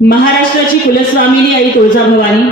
महाराष्ट्राची कुलस्वामिनी आई तुळजाभवानी,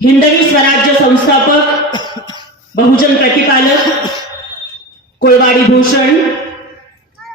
हिंदवी स्वराज्य संस्थापक, बहुजन प्रतिपालक, कोळवाडी भूषण,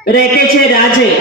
रयतेचे राजे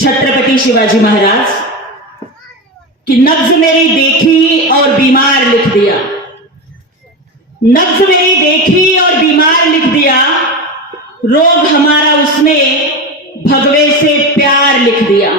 छत्रपति शिवाजी महाराज कि नब्ज मेरी देखी और बीमार लिख दिया, नब्ज मेरी देखी और बीमार लिख दिया, रोग हमारा उसने भगवे से प्यार लिख दिया।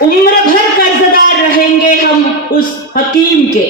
उम्र भर कर्जदार रहेंगे हम उस हकीम के,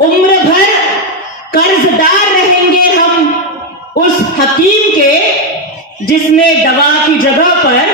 उम्र भर कर्जदार रहेंगे हम उस हकीम के जिसने दवा की जगह पर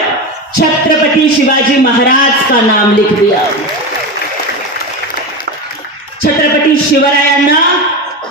छत्रपति शिवाजी महाराज का नाम लिख दिया। छत्रपति शिवरायांना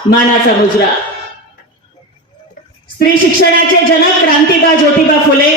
मानाचा मुजरा। स्त्री शिक्षणाचे जनक क्रांतिकार ज्योतिबा फुले,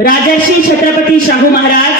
राजर्षी छत्रपती शाहू महाराज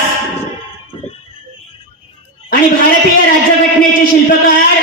आणि भारतीय राज्यघटनेचे शिल्पकार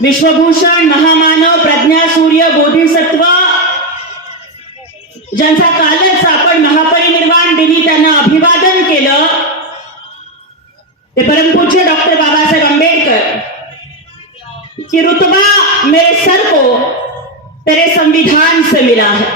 विश्वभूषण महामानव प्रज्ञासूर्य बोधिसत्व ज्यांचा कालच आपण महापरिनिर्वाण दिनी त्यांना अभिवादन केलं, ते परमपूज्य डॉक्टर बाबासाहेब आंबेडकर कि रुतबा मेरे सर को तेरे संविधान से मिला है,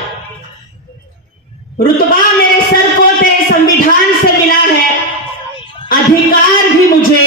रुतबा मेरे सर को तेरे संविधान से मिला है, अधिकार भी मुझे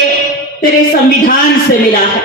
तेरे संविधान से मिला है।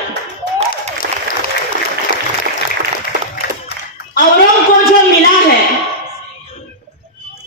औरों को जो मिला है,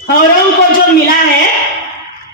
औरों को जो मिला है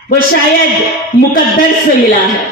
वो शायद मुकद्दर से मिला है,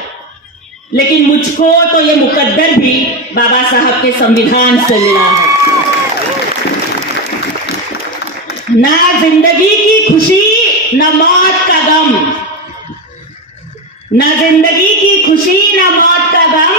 लेकिन मुझको तो ये मुकद्दर भी बाबा साहब के संविधान से मिला है। ना जिंदगी की खुशी ना मौत का गम, ना जिंदगी की खुशी ना मौत का गम,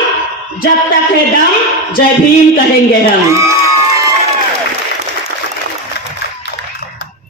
जब तक है दम जय भीम कहेंगे हम।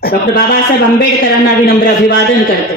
डॉक्टर बाबासाहेब आंबेडकरांना विनम्र अभिवादन करते।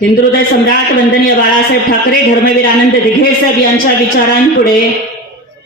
हिंदुहृदय सम्राट वंदनीय बाळासाहेब ठाकरे, धर्मवीर आनंद दिघे साहेब यांच्या विचारांपुढे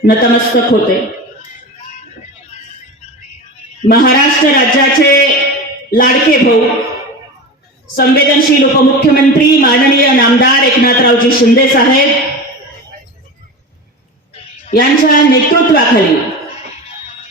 नतमस्तक होते। महाराष्ट्र राज्याचे लाडके भाऊ, संवेदनशील उपमुख्यमंत्री माननीय नामदार एकनाथरावजी शिंदे साहेब यांच्या नेतृत्वाखाली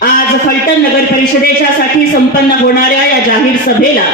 आज फलटण नगर परिषदेच्या साठी संपन्न होणाऱ्या या जाहीर सभेला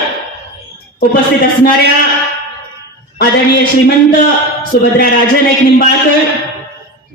उपस्थित असणाऱ्या आदरणीय श्रीमंत सुभद्रा राजे नाईक निंबाळकर,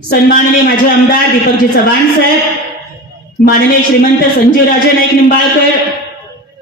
सन्माननीय माजी आमदार दीपकजी चव्हाण साहेब, माननीय श्रीमंत संजीव राजे नाईक निंबाळकर,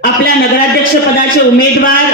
आपल्या नगराध्यक्ष पदाचे उमेदवार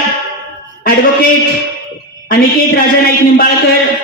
ॲडव्होकेट अनिकेत राजा नाईक निंबाळकर,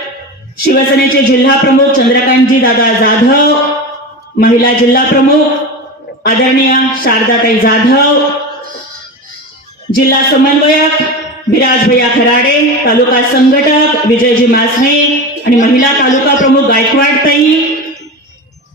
शिवसेनेचे जिल्हा प्रमुख चंद्रकांतजी दादा जाधव, महिला जिल्हा प्रमुख आदरणीय शारदाताई जाधव, जिल्हा समन्वयक विराज भैया खराडे, तालुका संघटक विजयजी मासणे आणि महिला तालुका प्रमुख गायकवाडताई,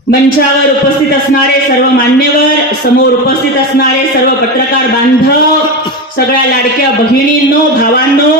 मंचावर उपस्थित असणारे सर्व मान्यवर, समोर उपस्थित असणारे सर्व पत्रकार बांधव, सगळ्या लाडक्या बहिणींनो, भावांनो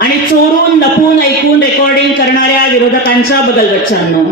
आणि चोरून लपून ऐकून रेकॉर्डिंग करणाऱ्या विरोधकांच्या बगलबच्चांनो,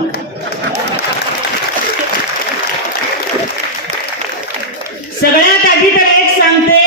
सगळ्यात आधी तर एक सांगते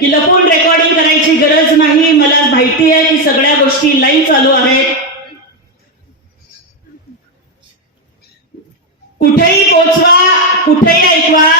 की लपून रेकॉर्डिंग करायची गरज नाही। मला माहिती आहे की सगळ्या गोष्टी लाईव्ह चालू आहेत, कुठेही पोचवा, कुठेही ऐकवा,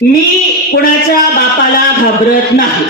मी कुणाच्या बापाला घाबरत नाही।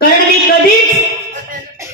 कारण मी कधीच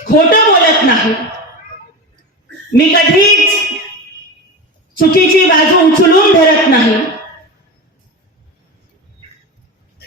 खोटं बोलत नाही, मी कधीच चुकीची बाजू उचलून धरत नाही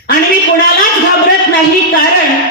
आणि मी कुणालाच घाबरत नाही। कारण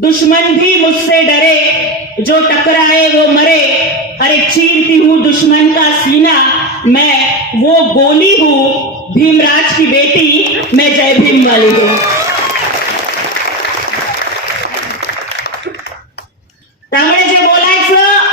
दुश्मन भी मुझसे डरे, जो टकराए वो मरे, अरे चीरती हूं दुश्मन का सीना, मैं वो गोली हूं, भीमराज की बेटी, मैं जय भीम वाली हूं। त्यामुळे जे बोलायचं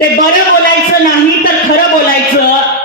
ते बरं बोलायचं नाही तर खरं बोलायचं,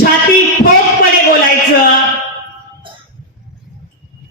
छाती ठोकपणे बोलायचं,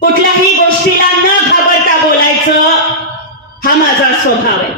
कुठल्याही गोष्टीला न घाबरता बोलायचं, हा माझा स्वभाव आहे।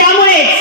त्यामुळेच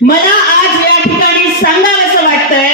मला आज या ठिकाणी सांगावंसं वाटतंय,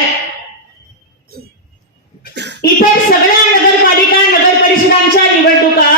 इतर सगळ्या नगरपालिका नगर परिषदांच्या निवडणुका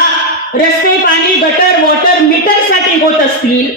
रस्ते, पाणी, गटर, वॉटर मीटर साठी होत असतील,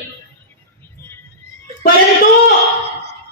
परंतु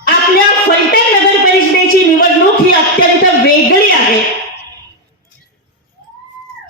आपल्या फलटण नगर परिषदेची निवडणूक ही अत्यंत वेगळी आहे.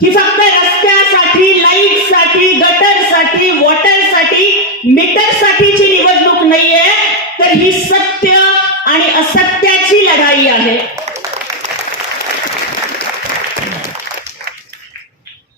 ही फक्त रस्त्यासाठी, लाईटसाठी, गटरसाठी, वॉटरसाठी, मीटरसाठीची निवडणूक नाहीये, तर ही सत्य आणि असत्याची लढाई आहे.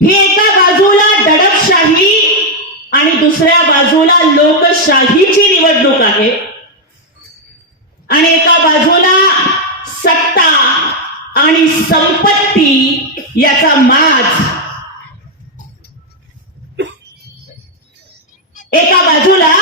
ही एका बाजूला दडपशाही आणि दुसऱ्या बाजूला लोकशाहीची निवडणूक आहे, आणि एका बाजूला सत्ता आणि संपत्ती याचा माज. एका बाजूला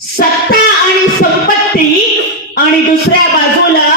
सत्ता आणि संपत्ती आणि दुसऱ्या बाजूला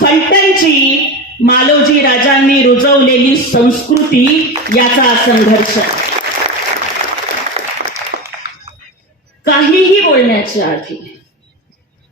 फलटणची मालोजी राजांनी रुजवलेली संस्कृती याचा संघर्ष. काहीही बोलण्याच्या आधी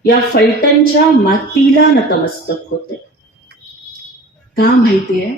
या फलटणच्या मातीला नतमस्तक होते. का माहितीये,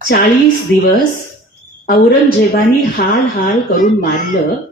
40 दिवस औरंगजेबानी हाल हाल करून मारलं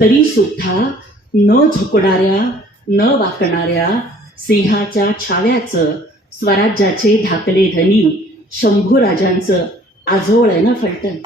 तरी सुद्धा न झुकणाऱ्या, न वाकणाऱ्या सिंहाच्या छाव्याचं स्वराज्याचे धाकले धनी शंभूराजांचं आजोळ आहे ना फलटण.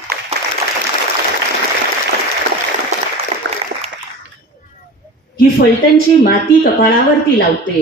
ही फलटणची माती कपाळावरती लावते,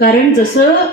कारण जसं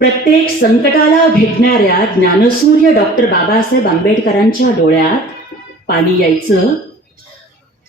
प्रत्येक संकटाला भेटणाऱ्या ज्ञानसूर्य डॉक्टर बाबासाहेब आंबेडकरांच्या डोळ्यात पाणी यायचं,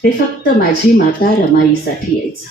ते फक्त माझी माता रमाईसाठी यायचं.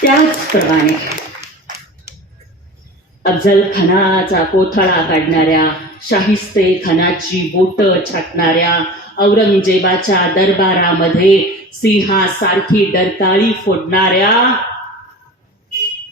त्याचप्रमाणे अफजल खानाचा कोथळा काढणाऱ्या, शाहिस्ते खानाची बोट छाटणाऱ्या, औरंगजेबाच्या दरबारामध्ये सिंहासारखी डरकाळी फोडणाऱ्या,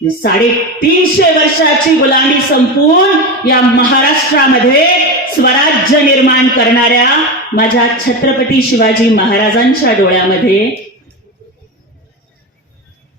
350 वर्षाची गुलामी संपवून या महाराष्ट्रामध्ये स्वराज्य निर्माण करणाऱ्या माझ्या छत्रपती शिवाजी महाराजांच्या डोळ्यामध्ये,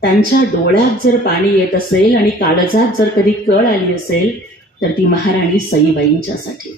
त्यांच्या डोळ्यात जर पाणी येत असेल आणि काळजात जर कधी कळ आली असेल, तर ती महाराणी सईबाईंच्यासाठी.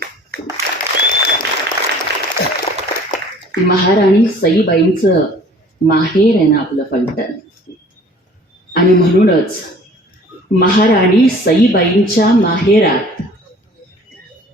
ती महाराणी सईबाईंचं माहेर आहे ना आपलं फलटण. आणि म्हणूनच महाराणी सईबाईंच्या माहेरात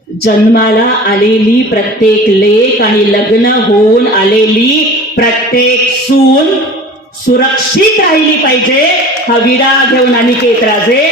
जन्माला आलेली प्रत्येक लेक आणि लग्न होऊन आलेली प्रत्येक सून सुरक्षित राहिली पाहिजे, हा विडा घेऊन अनिकेत राजे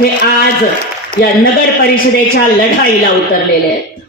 हे आज या नगर परिषदेच्या लढाईला उतरलेले आहेत.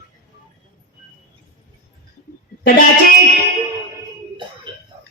कदाचित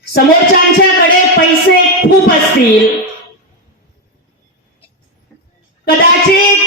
समोरच्यांच्याकडे पैसे खूप असतील, कदाचित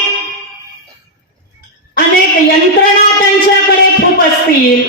अनेक यंत्रणा त्यांच्याकडे खूप असतील,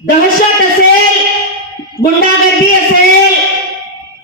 दहशत असेल, गुंडागर्दी असेल,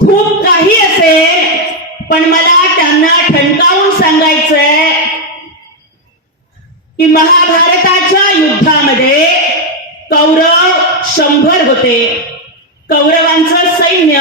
खूप काही असेल, पण मला त्यांना ठणकावून सांगायचंय की महाभारताच्या युद्धामध्ये कौरव 100 होते. कौरवांचं सैन्य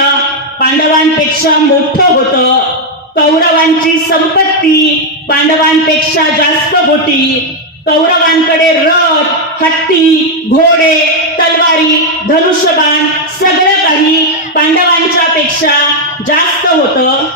पांडवांपेक्षा मोठं होतं. कौरवांची संपत्ती पांडवांपेक्षा जास्त होती. कौरवांकडे रथ, हत्ती, घोडे, तलवारी, धनुष्यबाण सगळं काही पांडवांच्या पेक्षा जास्त होतं.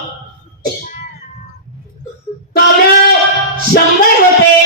कौरव 100 होते,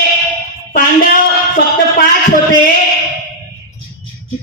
पांडव फक्त 5 होते.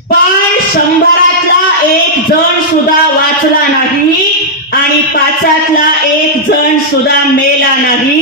पण 100तला एक जण सुद्धा वाचला नाही आणि 5तला एक जण सुद्धा मेला नाही,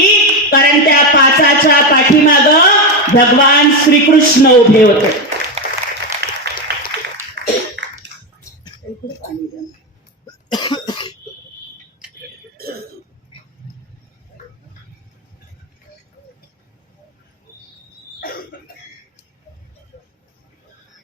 कारण त्या 5च्या पाठीमाग भगवान श्रीकृष्ण उभे होते.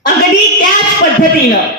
अगदी त्याच पद्धतीनं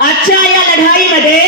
आजच्या या लढाईमध्ये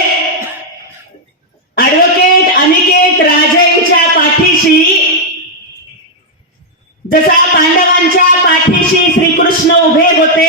ऍडव्होकेट अनिकेत राजेंच्या पाठीशी जसा पांडवांच्या पाठीशी श्रीकृष्ण उभे होते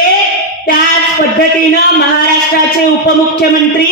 त्याच पद्धतीनं महाराष्ट्राचे उपमुख्यमंत्री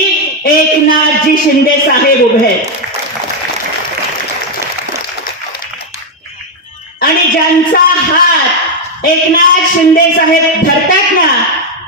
एकनाथजी शिंदे साहेब उभे आहेत. आणि ज्यांचा हात एकनाथ शिंदे साहेब धरतात ना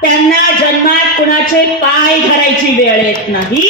त्यांना जन्मात कुणाचे पाय धरायची वेळ येत नाही.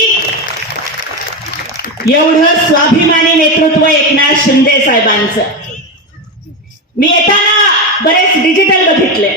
एवढं स्वाभिमानी नेतृत्व एकनाथ शिंदे साहेबांचं. मी येताना बरेच डिजिटल बघितले.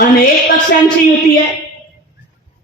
अनेक पक्षांची युती आहे,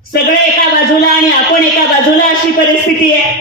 सगळे एका बाजूला आणि आपण एका बाजूला अशी परिस्थिती आहे.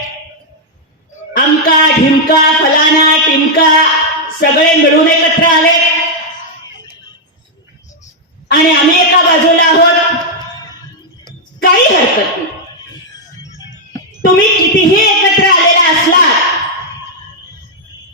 अमका ढिमका फलाना टिमका सगळे मिळून एकत्र आले आणि आम्ही एका बाजूला आहोत. काही हरकत नाही. तुम्ही कितीही एकत्र आलेला असला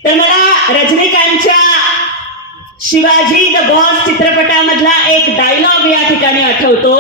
तर मला रजनीकांतच्या शिवाजी द बॉस चित्रपटामधला एक डायलॉग या ठिकाणी आठवतो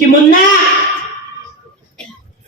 की मुन्ना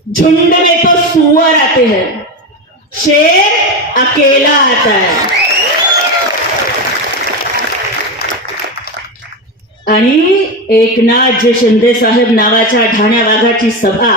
झुंड में तो सुअर आते हैं, शेर अकेला आता है. आणि एकनाथ शिंदे साहेब नावाच्या ठाण्या वाघाची सभा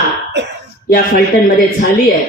या फलटण मध्ये झाली आहे.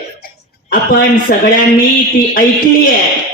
आपण सगळ्यांनी ती ऐकली आहे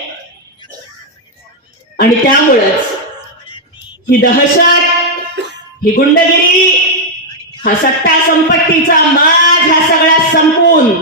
आणि त्यामुळेच ही दहशत, ही गुंडगिरी, हा सत्ता संपत्तीचा माज हा सगळा संपून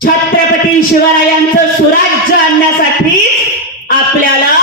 छत्रपती शिवरायांचं सुराज्य आणण्यासाठी आपल्याला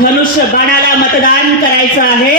धनुष्यबाणाला मतदान करायचं आहे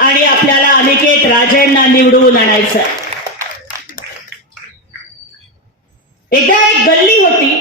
आणि आपल्याला अनिकेत राजेंना निवडून आणायचं. एकदा एक गल्ली होती.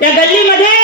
त्या गल्लीमध्ये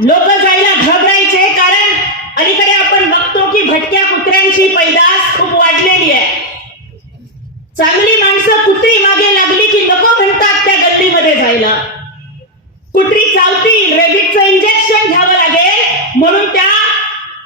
लोक जायला घाबरायचे कारण अलीकडे आपण बघतो की भटक्या कुत्र्यांची पैदास खूप वाढलेली आहे. चांगली माणसं कुत्री मागे लागली की नको म्हणतात त्या गल्लीमध्ये जायला. कुत्री चावतील, रेबीजचं इंजेक्शन घ्यावं लागेल म्हणून त्या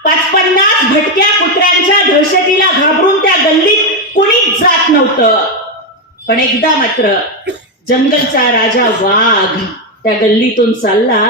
50 भटक्या कुत्र्यांच्या दहशतीला घाबरून त्या गल्लीत कुणीच जात नव्हतं. पण एकदा मात्र जंगलचा राजा वाघ त्या गल्लीतून चालला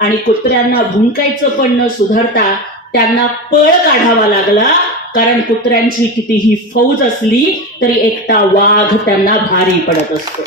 आणि कुत्र्यांना भुंकायचं पण न सुधारता त्यांना पळ काढावा लागला. कारण कुत्र्यांची कितीही फौज असली तरी एकटा वाघ त्यांना भारी पडत असतो.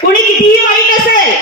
कुणी कितीही वाईट असेल,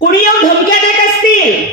कुणी येऊन धमक्या देत असतील,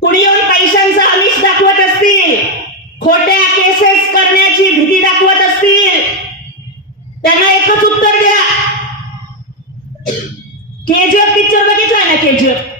कुणी येऊन पैशांचा आमिष दाखवत असतील, खोट्या केसेस करण्याची भीती दाखवत असतील, त्यांना एकच उत्तर द्या. केजीएफ पिक्चर बघितला ना? केजीएफ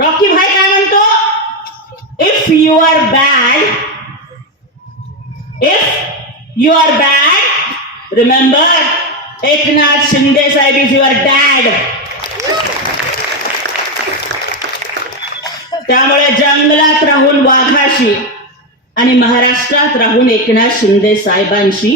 रॉकी भाई काय म्हणतो? If you are bad, remember Eknath Shinde साहेब इज युअर डॅड. त्यामुळे जंगलात राहून वाघाशी आणि महाराष्ट्रात राहून एकनाथ शिंदे साहेबांशी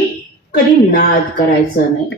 कधी नाद करायचा नाही.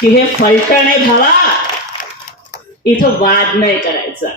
की हे फलटण आहे भावा, इथं वाद नाही करायचा.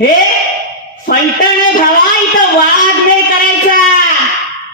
हे फलटण आहे भावा, इथं वाद नाही करायचा.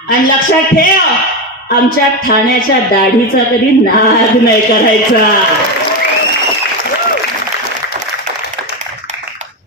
आणि लक्षात ठेव, आमच्या ठाण्याच्या दाढीचा कधी नाद नाही करायचा.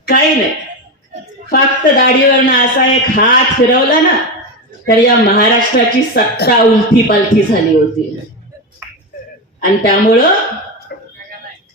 काही नाही, फक्त दाढीवरनं असा एक हात फिरवला ना तर या महाराष्ट्राची सत्ता उलथी पालथी झाली होती. आणि त्यामुळं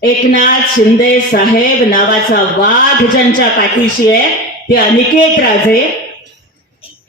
एकनाथ शिंदे साहेब नावाचा वाघ ज्यांच्या पाठीशी आहे ते अनिकेत राजे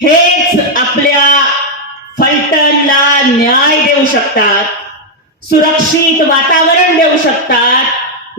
हेच आपल्या फलटणला न्याय देऊ शकतात, सुरक्षित वातावरण देऊ शकतात,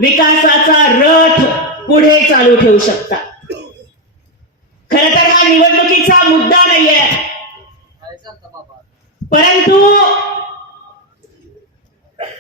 विकासाचा रथ पुढे चालू ठेवू शकतात. खर तर हा निवडणुकीचा मुद्दा नाहीये, परंतु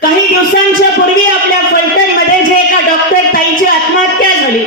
काही दिवसांच्या पूर्वी आपल्या फलटण मध्ये जे एका डॉक्टर ताईची आत्महत्या झाली,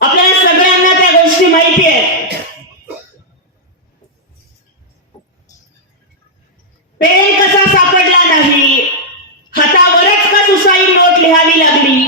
आपल्याला सगळ्यांना त्या गोष्टी माहिती आहेत. पेन कसा सापडला नाही, हातावरच का सुसाईड नोट लिहावी लागली.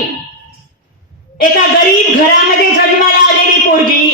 एका गरीब घरामध्ये जन्माला आलेली पोरगी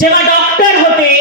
जेव्हा डॉक्टर होते,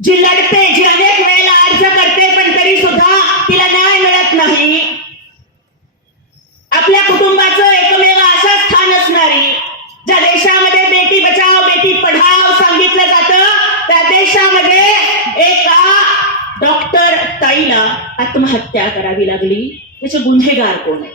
जी लढते, जी अनेक वेळेला अर्ज करते पण तरी सुद्धा तिला न्याय मिळत नाही. आत्महत्या करावी लागली, त्याचे गुन्हेगार कोण आहेत?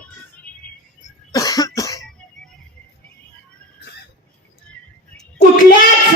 कुठल्याच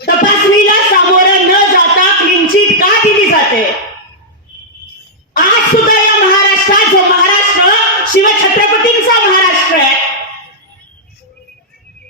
तपासणीला सामोरं न जाता क्लीन चिट का दिली जाते? आज सुद्धा या महाराष्ट्रात, जो महाराष्ट्र शिवछत्रपतींचा महाराष्ट्र आहे,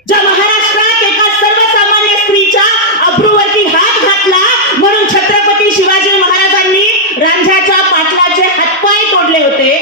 ज्या महाराष्ट्रात एका सर्वसामान्य स्त्रीच्या अब्रूवरती हात घातला म्हणून छत्रपती शिवाजी महाराजांनी रांझ्याच्या पाटलाचे हातपाय तोडले होते,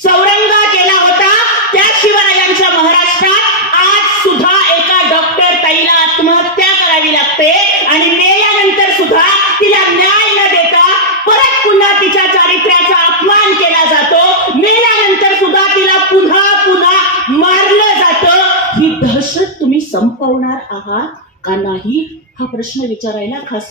चौरंग केला होता, त्या शिवरायांच्या महाराष्ट्रात आज सुद्धा एका डॉक्टर ताईला आत्महत्या करावी लागते आणि मेल्यानंतर सुद्धा तिला न्याय न देता परत पुन्हा तिच्या चारित्र्याचा अपमान केला जातो, मेल्यानंतर सुद्धा तिला पुन्हा पुन्हा मारलं जातं. ही दहशत तुम्ही संपवणार आहात का नाही, हा प्रश्न विचारायला खास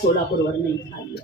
सोलापूरवरून इथे आली.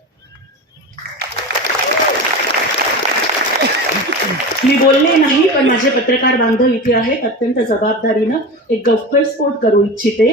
मी बोलले नाही, पण माझे पत्रकार बांधव इथे आहेत, अत्यंत जबाबदारीनं एक गौप्यस्फोट करू इच्छिते.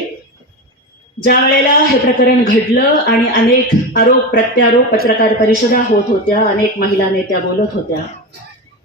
ज्या वेळेला हे प्रकरण घडलं आणि अनेक आरोप प्रत्यारोप पत्रकार परिषदा होत होत्या, अनेक महिला नेत्या बोलत होत्या,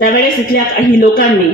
त्यावेळेस इथल्या काही लोकांनी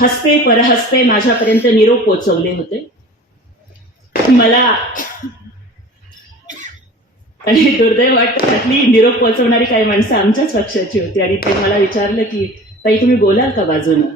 हस्ते परहस्ते माझ्यापर्यंत निरोप पोचवले होते. मला आणि दुर्दैव वाटतं, त्यातली निरोप पोचवणारी काही माणसं आमच्याच पक्षाची होती आणि ते मला विचारलं की ताई तुम्ही बोलाल का बाजूनं,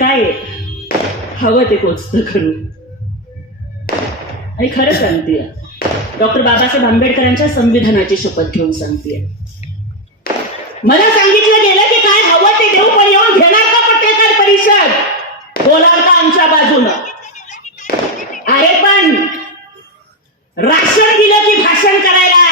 काय हवं ते पोचतं करू. आणि खरं सांगतेय, डॉक्टर बाबासाहेब आंबेडकरांच्या संविधानाची शपथ घेऊन सांगतेय. मला सांगितलं गेलं की काय हवं ते देऊ, पण येऊन घेणार का पत्रकार परिषद, बोलाल का आमच्या बाजूनं? अरे पण राशन दिलं की भाषण करायला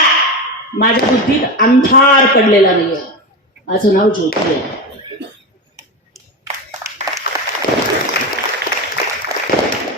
माझ्या बुद्धीत अंधार पडलेला नाहीये. माझं नाव ज्योती आहे.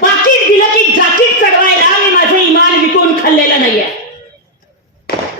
पाकिट दिलं की जाकीट चढवायला मी माझं इमान विकून खाल्लेलं नाहीये.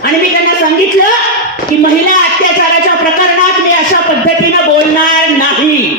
आणि मी त्यांना सांगितलं की महिला अत्याचाराच्या प्रकरणात मी अशा पद्धतीनं बोलणार नाही.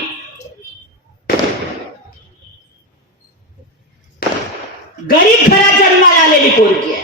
गरीब घरात जन्माला आलेली पोरगी आहे,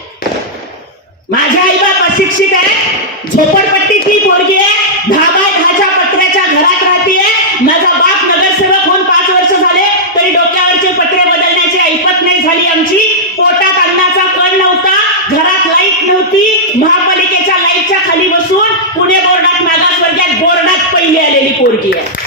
माझे आई बाप अशिक्षित आहे, झोपडपट्टीची पोरगी आहे, 10x10च्या पत्र्याच्या घरात राहतीये. माझा बाप नगरसेवक होऊन 5 वर्ष झाले तरी डोक्यावरचे पत्रे बदलण्याची ऐपत नाही झाली आमची. पोटात अन्नाचा कण नव्हता, घरात लाईट नव्हती, महापालिकेच्या लाईटच्या खाली बसून पुणे बोर्डात मागासवर्गात बोर्डात पहिली आलेली पोरगी आहे.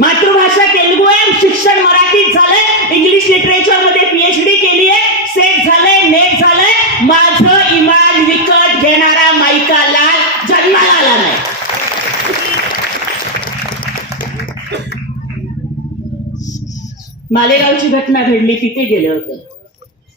मातृभाषा तेलुगू आहे, शिक्षण मराठीत झालंय, इंग्लिश लिटरेचर मध्ये PhD केली आहे, सेट झालंय, नेट झालंय. माझं इमान विकत घेणारा माईका लाल जन्माला आला नाही. मालेगावची घटना घडली, तिथे गेले होते.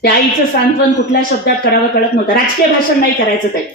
त्या आईचं सांत्वन कुठल्या शब्दात करावं कळत नव्हतं. राजकीय भाषण नाही करायचं, ते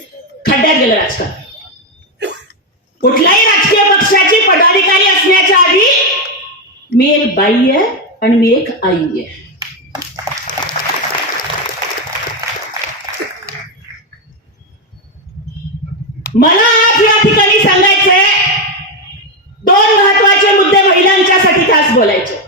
खड्ड्यात गेलं राजकारण. कुठल्याही राजकीय पक्षाची पदाधिकारी असण्याच्या आधी मी एक बाई आहे आणि मी एक आई आहे. मला आज या ठिकाणी सांगायचंय, 2 महत्वाचे मुद्दे महिलांच्यासाठी खास बोलायचे.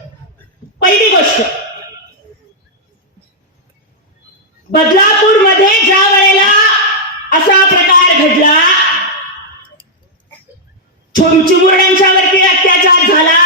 पहिली गोष्ट, बदलापूरमध्ये ज्या वेळेला असा प्रकार घडला, चिमुरड्यांच्यावरती अत्याचार झाला,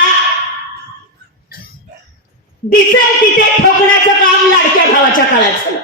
दिसेल तिथे ठोकण्याचं काम लाडक्या भावाच्या काळात झालं.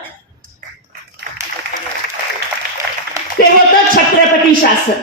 ते होतं छत्रपती शासन.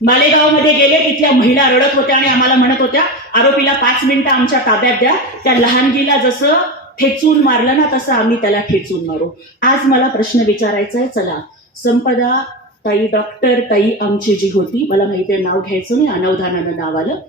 मालेगावमध्ये गेले, तिथल्या महिला रडत होत्या आणि आम्हाला म्हणत होत्या आरोपीला 5 मिनिटं आमच्या ताब्यात द्या, त्या लहानगीला जसं ठेचून मारलं ना तसं आम्ही त्याला ठेचून मारू. आज मला प्रश्न विचारायचा आहे, चला संपदा ताई, डॉक्टर ताई आमची जी होती, मला माहिती आहे नाव घ्यायचं नाही, अनवधानानं नाव आलं,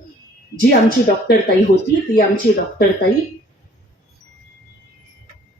जी आमची डॉक्टर ताई होती, ती आमची डॉक्टर ताई,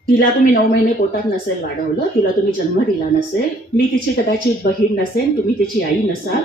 तिला तुम्ही 9 महिने पोटात नसेल वाढवलं, तिला तुम्ही जन्म दिला नसेल, मी तिची कदाचित बहीण नसेल, तुम्ही तिची आई नसाल.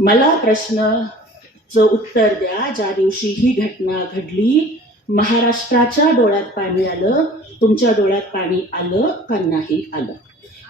मला प्रश्नाचं उत्तर द्या, ज्या दिवशी ही घटना घडली महाराष्ट्राच्या डोळ्यात पाणी आलं, तुमच्या डोळ्यात पाणी आलं का नाही आलं?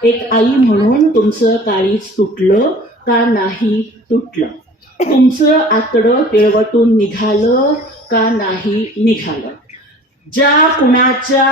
एक आई म्हणून तुमचं काळीज तुटलं का नाही तुटलं? तुमचं आकडं पिळवटून निघालं का नाही निघालं? ज्या कुणाच्या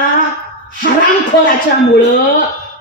हरामखोराच्या मुळे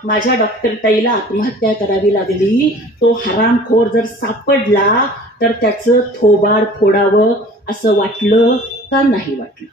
माझ्या डॉक्टर ताईला आत्महत्या करावी लागली. तो हरामखोर जर सापडला तर त्याचं थोबाड फोडावं असं वाटलं का नाही वाटलं?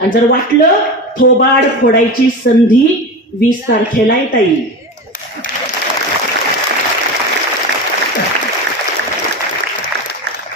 आणि जर वाटलं, थोबाड फोडायची संधी 20 तारखेला आहे ताई.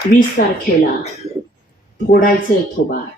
वीस तारखेला फोडायचंय थोबाड.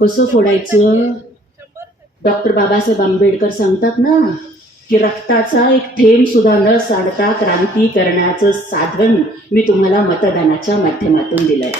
कसं फोडायचं? डॉक्टर बाबासाहेब आंबेडकर सांगतात ना की रक्ताचा एक थेंब सुद्धा न सांडता क्रांती करण्याचं साधन मी तुम्हाला मतदानाच्या माध्यमातून दिलंय.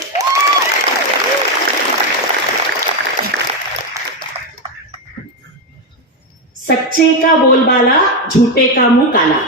सच्चे का बोलबाला, झूठे का मुंह काला.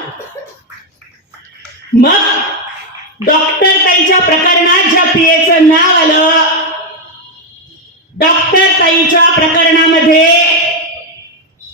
मग डॉक्टर ताईच्या प्रकरणात ज्या पीएचं नाव आलं, डॉक्टर ताईच्या प्रकरणामध्ये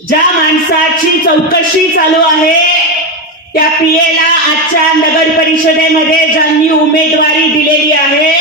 ज्या माणसाची चौकशी चालू आहे, त्या पीएला आजच्या नगर परिषदेमध्ये ज्यांनी उमेदवारी दिलेली आहे,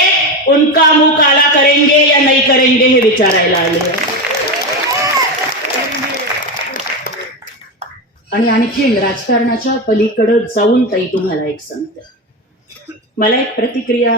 उनका मुंह काला करेंगे या नहीं करेंगे हे विचारायला आले. आणि आणखीन राजकारणाच्या पलीकडे जाऊन ताई तुम्हाला एक सांगते. मला एक प्रतिक्रिया,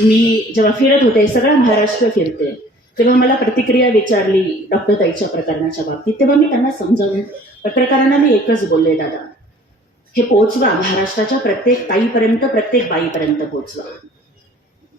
मी जेव्हा फिरत होते, सगळा महाराष्ट्र फिरते, तेव्हा मला प्रतिक्रिया विचारली डॉक्टर ताईच्या प्रकरणाच्या बाबतीत. तेव्हा मी त्यांना समजावून, पत्रकारांना मी एकच बोलले, दादा हे पोहोचवा महाराष्ट्राच्या प्रत्येक ताईपर्यंत, प्रत्येक बाईपर्यंत पोहोचवा.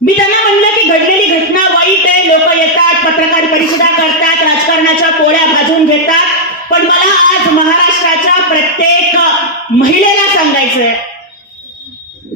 मी त्यांना म्हणलं की घडलेली घटना वाईट आहे, लोक येतात, पत्रकार परिषदा करतात, राजकारणाच्या पोळ्या भाजून घेतात, पण मला आज महाराष्ट्राच्या प्रत्येक महिलेला सांगायचंय,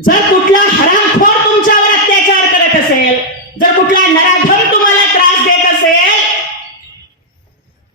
जर कुठला हरामखोर तुमच्यावर अत्याचार करत असेल, जर कुठला नराधम तुम्हाला त्रास देत असेल,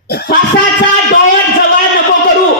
फासाचा दोर जवळ नको करू,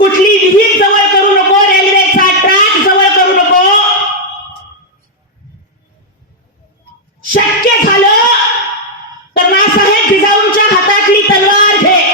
कुठली विहीर जवळ करू नको, रेल्वेचा ट्रॅक जवळ करू नको. शक्य झालं तर नासाहेब जिजाऊंच्या हातातली तलवार घे,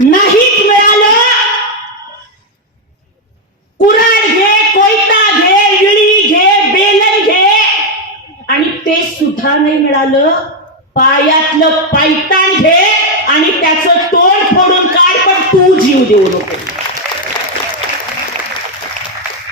नाहीच मिळालं, कुऱ्हाड घे, कोयता घे, विळी घे, बेलन घे, आणि ते सुद्धा नाही मिळालं, पायातलं पायतान घे आणि त्याचं तोंड फोडून काढ, पण तू जीव देऊ नको,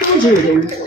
तू जीव देऊ नको.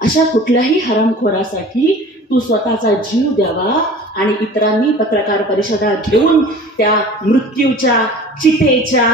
अशा कुठल्याही हरामखोरासाठी तू स्वतःचा जीव द्यावा आणि इतरांनी पत्रकार परिषदा घेऊन त्या मृत्यूच्या चितेच्या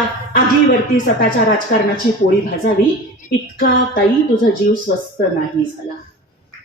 आगीवरती स्वतःच्या राजकारणाची पोळी भाजावी, इतका ताई तुझा जीव स्वस्त नाही झाला.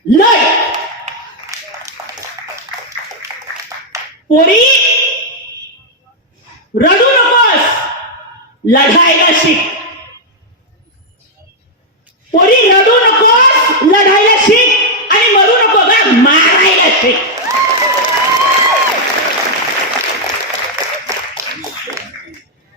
लढ पोरी, रडू नकोस, लढायला शिक. पोरी रडू नकोस, लढायला शिक, आणि मरू नको ग, मारायला शिक.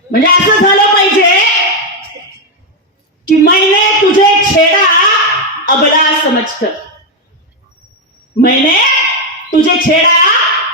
म्हणजे असं झालं पाहिजे कि मैंने तुझे छेड़ा अबला समझकर, मैंने तुझे छेड़ा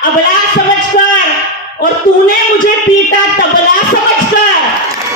अबला समझकर और तूने मुझे पीटा तबला समझकर,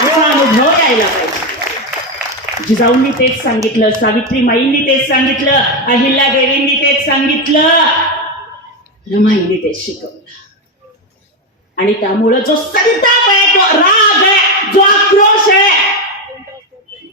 असा अनुभव यायला पाहिजे. जिजाऊंनी तेच सांगितलं, सावित्रीमाईंनी तेच सांगितलं, अहिल्या देवींनी तेच सांगितलं, रमाईंनी तेच शिकवलं. आणि त्यामुळं जो संताप आहे, तो राग आहे, जो आक्रोश आहे,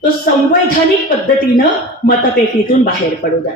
तो संवैधानिक पद्धतीनं मतपेटीतून बाहेर पडू द्या.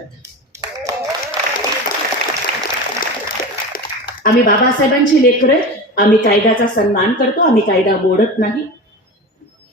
आम्ही बाबासाहेबांची लेकरं, आम्ही कायद्याचा सन्मान करतो, आम्ही कायदा मोडत नाही,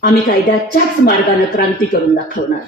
आम्ही कायद्याच्याच मार्गाने क्रांती करून दाखवणार.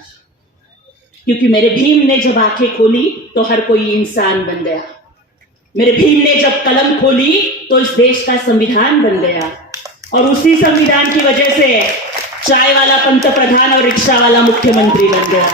क्योंकि मेरे भीम ने जब आंखें खोली तो हर कोई इंसान बन गया, मेरे भीम ने जब कलम खोली तो इस देश का संविधान बन गया, और उसी संविधान की वजह से चाय वाला पंतप्रधान और रिक्शा वाला मुख्यमंत्री बन गया.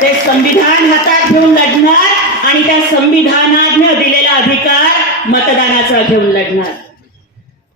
ते संविधान हातात घेऊन लढणार आणि त्या संविधानाने दिलेला अधिकार मतदानाचा घेऊन लढणार.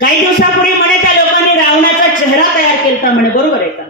काही दिवसापूर्वी म्हणे त्या लोकांनी रावणाचा चेहरा तयार केला म्हणे, बरोबर आहे का?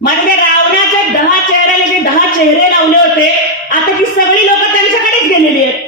मात्र रावणाचे 10 चेहऱ्याला जे 10 चेहरे लावले होते, आता ती सगळी लोक त्यांच्याकडेच गेलेली आहेत.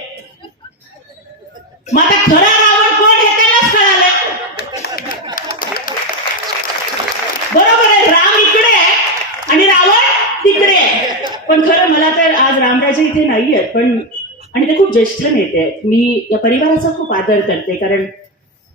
मग आता खरा रावण कोण हे त्यांनाच कळालं. बरोबर आहे, राम इकडे आणि रावण तिकडे. पण खरं मला तर आज रामराजे इथे नाही आहेत, पण आणि ते खूप ज्येष्ठ नेते आहेत. मी या परिवाराचा खूप आदर करते, कारण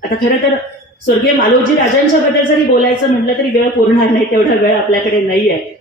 आता खरं तर स्वर्गीय मालोजी राजांच्या बद्दल जरी बोलायचं म्हटलं तरी वेळ पुरणार नाही, तेवढा वेळ आपल्याकडे नाही आहे.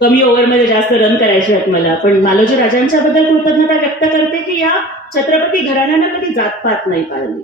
कमी ओव्हरमध्ये जास्त रन करायचे आहेत मला. पण मालोजी राजांच्या बद्दल कृतज्ञता व्यक्त करते की या छत्रपती घराण्यानं कधी जातपात नाही पाळली.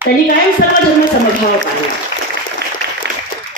त्यांनी कायम सर्व धर्म समभाव पाळला.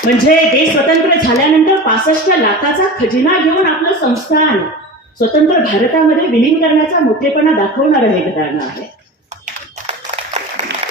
म्हणजे देश स्वतंत्र झाल्यानंतर 65 लाखाचा खजिना घेऊन आपलं संस्थान स्वतंत्र भारतामध्ये विलीन करण्याचा मोठेपणा दाखवणारं हे घराणं आहे.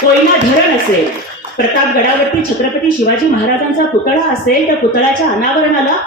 कोयना धरण असेल, प्रतापगडावरती छत्रपती शिवाजी महाराजांचा पुतळा असेल, त्या पुतळ्याच्या अनावरणाला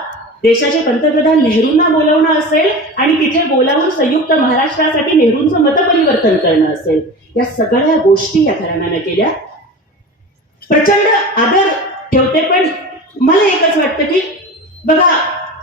देशाचे पंतप्रधान नेहरूंना बोलावणं असेल आणि तिथे बोलावून संयुक्त महाराष्ट्रासाठी नेहरूंचं मतपरिवर्तन करणं असेल, या सगळ्या गोष्टी या घराण्यानं केल्या. प्रचंड आदर ठेवते, पण मला एकच वाटतं की बघा,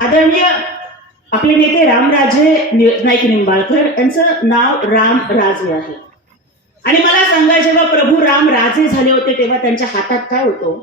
आदरणीय आपले नेते रामराजे नाईक निंबाळकर यांचं नाव रामराजे आहे. आणि मला सांगा, जेव्हा प्रभू राम राजे झाले होते तेव्हा त्यांच्या हातात काय होतं?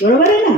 बरोबर आहे ना?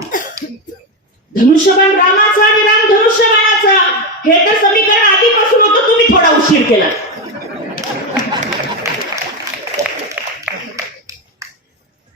धनुष्यबाण रामाचा आणि राम धनुष्यबाणाचा. हे तर समीकरण आधीपासून होतं, तुम्ही थोडा उशीर केला.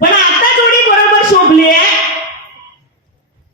पण आता जोडी बरोबर शोभली आहे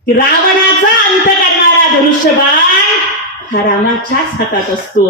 की रावणाचा अंत करणारा धनुष्यबाण हा रामाच्याच हातात असतो.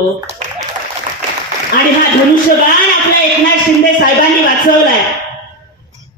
आणि हा धनुष्यबाण आपल्या एकनाथ शिंदे साहेबांनी वाचवलाय.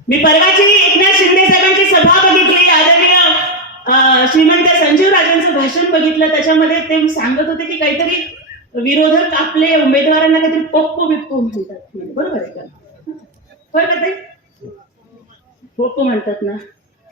मी परवाची एकनाथ शिंदे साहेबांची सभा बघितली, आदरणीय श्रीमंत संजीव राजांचं भाषण बघितलं. त्याच्यामध्ये ते सांगत होते की काहीतरी विरोधक आपले उमेदवारांना काहीतरी पप्पू बिप्पू म्हणतात. बरोबर आहे का? होय का ते? पप्पू म्हणतात ना.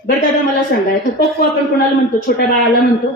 बरं दादा मला सांगा, पप्पू आपण कोणाला म्हणतो? छोट्या बाळाला म्हणतो,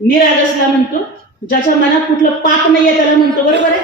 निरागसला म्हणतो, ज्याच्या मनात कुठलं पाप नाहीये त्याला म्हणतो. बरोबर आहे?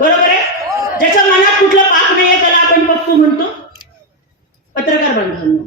बरोबर आहे? ज्याच्या मनात कुठलं पाप नाहीये त्याला आपण पप्पू म्हणतो. पत्रकार बांधवांनो,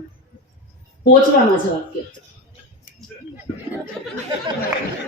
पोचवा माझं वाक्य.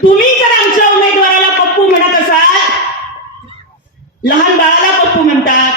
तुम्ही जर आमच्या उमेदवाराला पप्पू म्हणत असाल, लहान बाळाला पप्पू म्हणतात,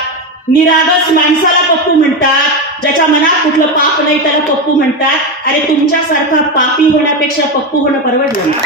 निरागस माणसाला पप्पू म्हणतात, ज्याच्या मनात कुठलं पाप नाही त्याला पप्पू म्हणतात. अरे तुमच्यासारखा पापी होण्यापेक्षा पप्पू होणं परवडलं ना?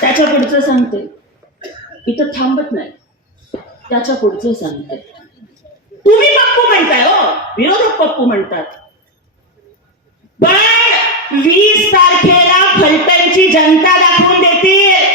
त्याच्या पुढचं सांगते, इथं थांबत नाही, त्याच्या पुढचं सांगते. तुम्ही पप्पू म्हणताय, हो विरोधक पप्पू म्हणतात, पण 20 तारखेला फलटणची जनता दाखवून देतील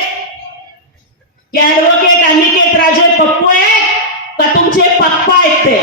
की ऍडव्होकेट अनिकेत राजे पप्पू आहेत का तुमचे पप्पा आहेत ते.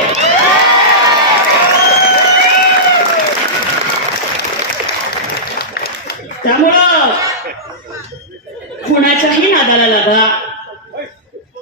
त्यामुळं कुणाच्याही नादाला लागा,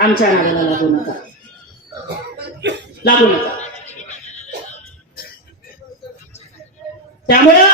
आमच्या नादाला लागू नका, लागू नका. त्यामुळं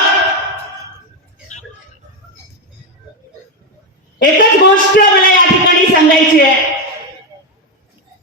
एकच गोष्ट मला या ठिकाणी सांगायची आहे.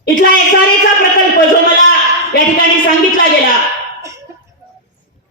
इथला SRA प्रकल्प जो मला या ठिकाणी सांगितला गेला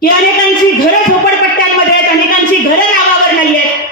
की अनेकांची घरं झोपडपट्ट्यांमध्ये आहेत, अनेकांची घरं नावावर नाही आहेत,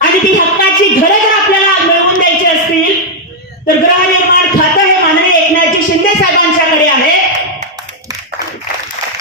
आणि ती हक्काची घरं जर आपल्याला मिळवून द्यायची असतील तर गृहनिर्माण खातं हे माननीय एकनाथजी शिंदे साहेबांच्याकडे आहे.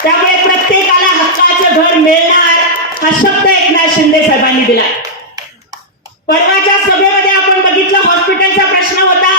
त्यामुळे प्रत्येकाला हक्काचं घर मिळणार हा शब्द एकनाथ शिंदे साहेबांनी दिला. परवाच्या सभेमध्ये आपण बघितलं, हॉस्पिटलचा प्रश्न होता.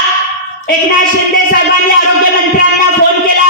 एकनाथ शिंदे साहेबांनी आरोग्यमंत्र्यांना फोन केला.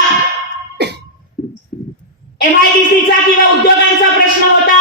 MIDCचा किंवा उद्योगांचा प्रश्न होता,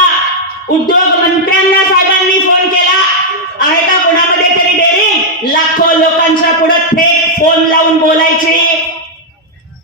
उद्योग मंत्र्यांना साहेबांनी फोन केला. आहे का कोणामध्ये तरी डेअरिंग? लाखो लोकांच्या पुढे थेट फोन लावून बोलायची.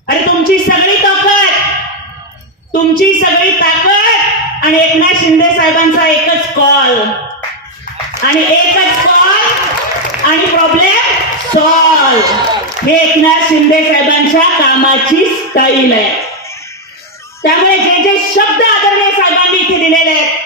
अरे तुमची सगळी ताकद आणि एकनाथ शिंदे साहेबांचा एकच कॉल आणि एकच कॉल आणि प्रॉब्लेम सॉल्व. हे एकनाथ शिंदे साहेबांच्या कामाची स्टाईल आहे. त्यामुळे जे जे शब्द आदरणीय साहेबांनी इथे दिलेले आहेत,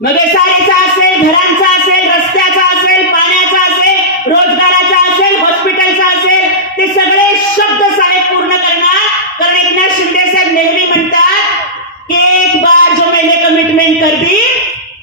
मग SRAचा असेल, घरांचा असेल, रस्त्याचा असेल, पाण्याचा असेल, रोजगाराचा असेल, हॉस्पिटलचा असेल, ते सगळे शब्द साहेब पूर्ण करणार. कारण एकनाथ शिंदे साहेब नेहमी म्हणतात की एक बार जो मैंने कमिटमेंट कर दी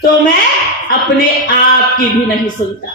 तो मैं अपने आप की भी नहीं सुनता.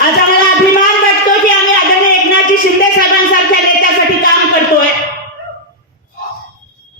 आज आम्हाला अभिमान वाटतो की आम्ही आदरणीय एकनाथजी शिंदे साहेबांसारख्या नेत्यासाठी काम करतोय.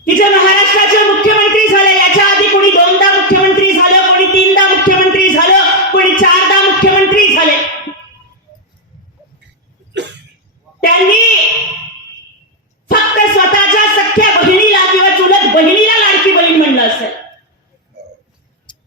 की जे महाराष्ट्राचे मुख्यमंत्री झाले, याच्या आधी कोणी 2दा मुख्यमंत्री झालं, कोणी 3दा मुख्यमंत्री झालं, कोणी 4दा मुख्यमंत्री झाले. त्यांनी फक्त स्वतःच्या सख्या बहिणीला किंवा चुलत बहिणीला लाडकी बहीण म्हणलं असेल.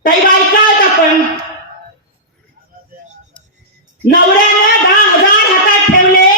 ताई बायका आहोत आपण. नवऱ्यानं 10,000 हातात ठेवले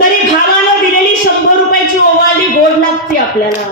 तरी भावानं दिलेली 100 रुपयाची ओवाळणी गोड लागते आपल्याला.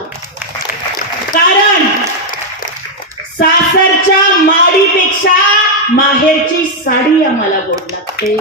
कारण सासरच्या माडीपेक्षा माहेरची साडी आम्हाला गोड लागते.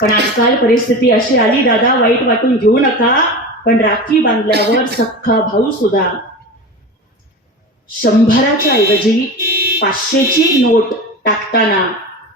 पण आजकाल परिस्थिती अशी आली, दादा वाईट वाटून घेऊ नका, पण राखी बांधल्यावर सख्खा भाऊ सुद्धा 100च्या ऐवजी 500ची नोट टाकताना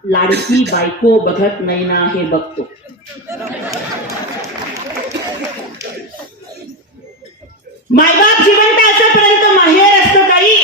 लाडकी बायको बघत नाही ना हे बघतो. मायबाप जिवंत असेपर्यंत माहेर असतं काही.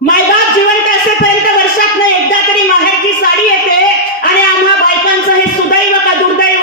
मायबाप जिवंत असेपर्यंत वर्षातनं एकदा तरी माहेरची साडी येते. आणि आम्हा बायकांचं हे सुदैव का दुर्दैव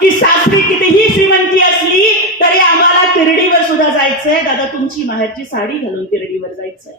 की सासरी कितीही श्रीमंती असली तरी आम्हाला तिरडीवर सुद्धा जायचंय. दादा तुमची माहेरची साडी घालून तिरडीवर जायचंय.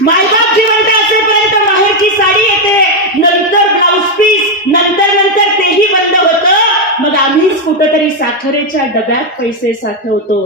मायबाप जिवंत असेपर्यंत माहेरची साडी येते, नंतर ब्लाउज पीस, नंतर तेही बंद होतं. मग आम्हीच कुठंतरी साखरेच्या डब्यात पैसे साठवतो.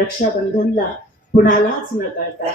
रक्षाबंधनला कुणालाच न कळता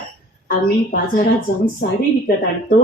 आम्ही बाजारात जाऊन साडी विकत आणतो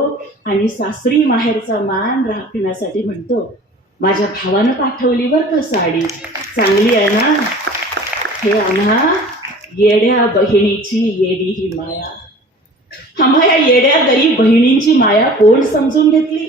आणि सासरी माहेरचा मान राखण्यासाठी म्हणतो, माझ्या भावानं पाठवली बर का साडी, चांगली आहे ना. हे आम्हा येड्या बहिणीची येडी ही माया. आम्हा या येड्या गरीब बहिणींची माया कोण समजून घेतली?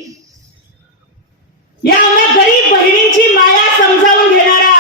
या आम्हा गरीब बहिणींची माया समजावून घेणारा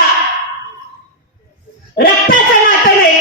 रक्ताचं नातं नाही,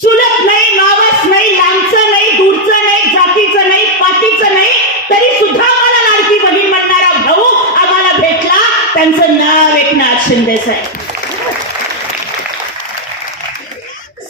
चुलत नाही, मावस नाही, लांबचं नाही, दूरचं नाही, जातीचं नाही, पातीचं नाही, तरी सुद्धा आम्हाला लाडकी बहीण म्हणणारा भाऊ आम्हाला भेटला. त्यांचं नाव एकनाथ शिंदेच आहे.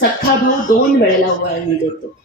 सख्खा भाऊ 2 वेळेला ओवाळणी देतो.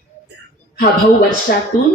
हा भाऊ वर्षातून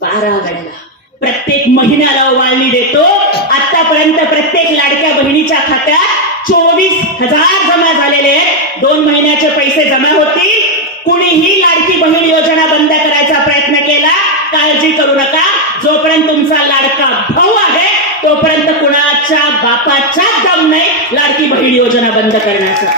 12 वेळेला प्रत्येक महिन्याला ओवाळणी देतो. आतापर्यंत प्रत्येक लाडक्या बहिणीच्या खात्यात 24,000 जमा झालेले आहेत. 2 महिन्याचे पैसे जमा होतील. कुणीही लाडकी बहीण योजना बंद करायचा प्रयत्न केला, काळजी करू नका. जोपर्यंत तुमचा लाडका भाऊ आहे तोपर्यंत कुणाच्या बापाच्या दम नाही लाडकी बहीण योजना बंद करण्याचा.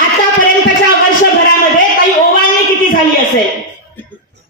आतापर्यंतच्या वर्षभरामध्ये काही ओवाळणी किती झाली असेल?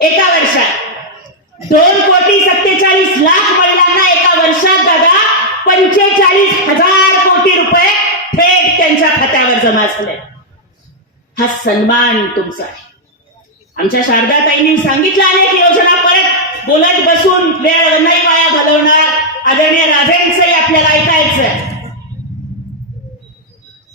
एका वर्षात 2,47,00,000 महिलांना एका वर्षात दादा 45,000 कोटी रुपये थेट त्यांच्या खात्यावर जमा झाले. हा सन्मान तुमचा आहे. आमच्या शारदाताईंनी सांगितलं अनेक योजना, परत बोलत बसून वेळ नाही वाया घालवणार. आदरणीय राजेंचंही आपल्याला ऐकायचंय.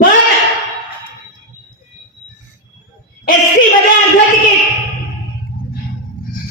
पण एसटी मध्ये अर्ध तिकीट.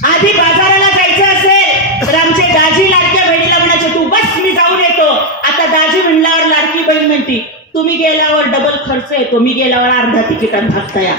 आधी बाजाराला जायचं असेल तर आमचे दाजी लाडक्या बहिणीला म्हणायचे तू बस मी जाऊन येतो. आता दाजी म्हणल्यावर लाडकी बहीण म्हणती तुम्ही गेल्यावर डबल खर्च येतो, मी गेल्यावर अर्धा तिकीटात भागता या,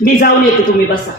मी जाऊन येतो तुम्ही बसा.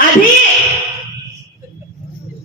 आधी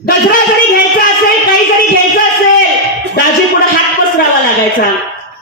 गजरा जरी घ्यायचा असेल, काही जरी घ्यायचं असेल, दाजी पुढे हात पसरावा लागायचा.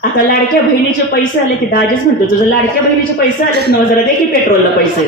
आता लाडक्या बहिणीचे पैसे आले की दाजीच म्हणतो तुझं लाडक्या बहिणीचे पैसे आलेत ना, जरा दे की पेट्रोलला पैसे.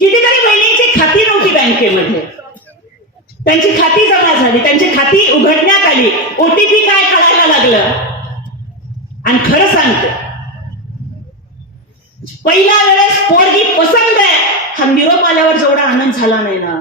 कितीतरी बहिणींची खाती नव्हती बँकेमध्ये, त्यांची खाती जमा झाली, त्यांची खाती उघडण्यात आली, ओटीपी काय कळायला लागलं. आणि खरं सांगतो पहिल्या वेळेस पोरगी पसंत आहे हा निरोप आल्यावर जेवढा आनंद झाला नाही ना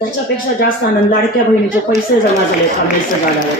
त्याच्यापेक्षा जास्त आनंद लाडक्या बहिणीचे पैसे जमा झाले मेसेज आल्यावर.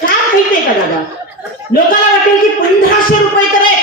काय माहितीये का दादा, लोकांना वाटेल की 1,500 रुपये तर आहे,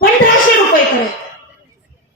1,500 रुपये तर आहे.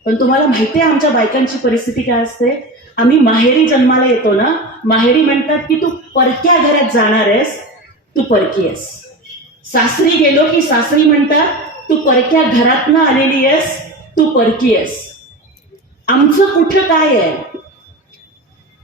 पण तुम्हाला माहितीये आमच्या बायकांची परिस्थिती काय असते? आम्ही माहेरी जन्माला येतो ना, माहेरी म्हणतात की तू परक्या घरात जाणार आहेस, तू परकी आहेस. सासरी गेलो की सासरी म्हणतात तू परक्या घरातनं आलेली आहेस, तू परकी आहेस. आमचं कुठं काय आहे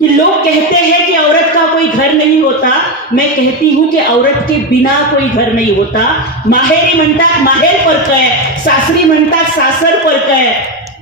कि लोग कहते हैं कि औरत का कोई घर नहीं होता, मैं कहती हूं कि औरत के बिना कोई घर नहीं होता. माहेरी म्हणतात माहेर परक आहे, सासरी म्हणतात सासर परक आहे.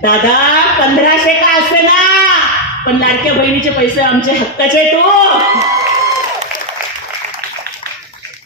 दादा 1,500 का असते ना पण लाडक्या बहिणीचे पैसे आमचे हक्काचे तो.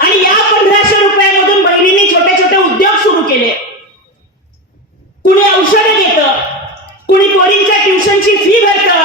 आणि या 1500 रुपयामधून बहिणींनी छोटे छोटे उद्योग सुरू केले. कुणी औषधं घेतं, कुणी पोरींच्या ट्युशनची फी भरतं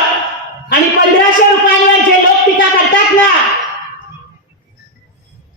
आणि 1500 रुपयांवर जे लोक टीका करतात ना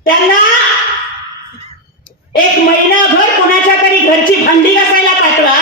त्यांना एक महिनाभर कोणाच्या तरी घरची भांडी घासायला पाठवा,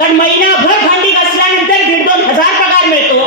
कारण महिनाभर भांडी घासल्यानंतर 1,500-2,000 पगार मिळतो.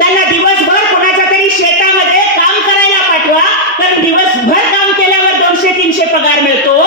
त्यांना दिवसभर कोणाच्या तरी शेतामध्ये काम करायला पाठवा, कारण दिवसभर काम केल्यावर 200-300 पगार मिळतो.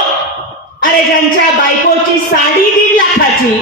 अरे ज्यांच्या बायकोची साडी 1.5 लाखाची,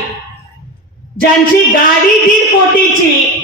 ज्यांची गाडी 1.5 कोटीची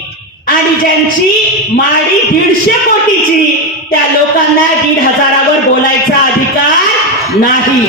आणि ज्यांची माडी 150 कोटीची, त्या लोकांना 1,500वर बोलायचा अधिकार नाही.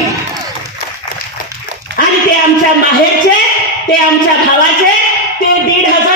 आणि ते आमच्या माहेरचे, ते आमच्या भावाचे, ते 1,500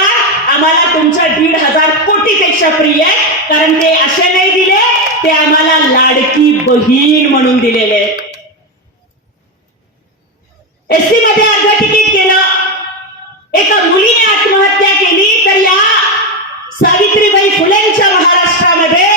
आम्हाला तुमच्या 1,500 कोटीपेक्षा प्रिय आहे, कारण ते असे नाही दिले, ते आम्हाला लाडकी बहीण म्हणून दिलेले. एसटी मध्ये अर्ध तिकीट केलं, एका मुलीने आत्महत्या केली, तर या सावित्रीबाई फुलेंच्या महाराष्ट्रामध्ये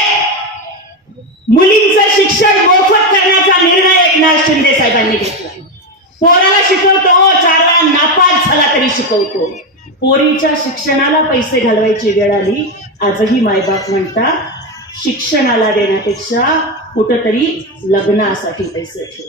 मुलींचं शिक्षण मोफत करण्याचा निर्णय एकनाथ शिंदे साहेबांनी घेतला. पोराला शिकवतो, 4 वेळा नापास झाला तरी शिकवतो. पोरीच्या शिक्षणाला पैसे घालवायची वेळ आली. आजही मायबाप म्हणतात शिक्षणाला देण्यापेक्षा कुठंतरी लग्नासाठी पैसे ठेव.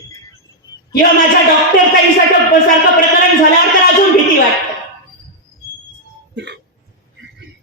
किंवा माझ्या डॉक्टर ताईसाठी सारखं प्रकरण झाल्यावर तर अजून भीती वाटते.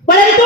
परंतु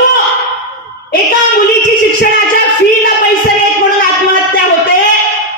एका मुलीची शिक्षणाच्या फीला पैसे नाहीत म्हणून आत्महत्या होते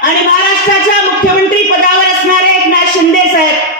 आणि महाराष्ट्राच्या मुख्यमंत्री पदावर असणारे एकनाथ शिंदे साहेब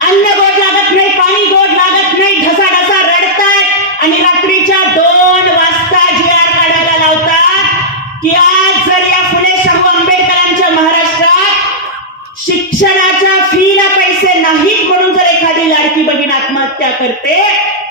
अन्न गोड लागत नाही, पाणी गोड लागत नाही, ढसाढसा रडतायत आणि रात्रीच्या 2 वाजता GR काढायला लावतात की आज जर या फुले शाहू आंबेडकरांच्या महाराष्ट्रात शिक्षणाच्या फीला पैसे नाहीत म्हणून जर एखादी लाडकी बहीण आत्महत्या करते,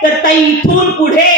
तर ताई इथून पुढे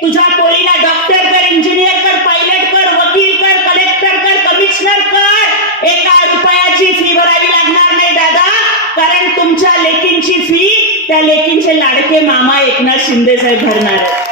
तुझ्या पोरीला डॉक्टर कर, इंजिनियर कर, पायलट कर, वकील कर, कलेक्टर कर, कमिशनर कर, 1 रुपयाची फी भरावी लागणार नाही दादा, कारण तुमच्या लेकींची फी त्या लेकींचे लाडके मामा एकनाथ शिंदे साहेब भरणार आहेत.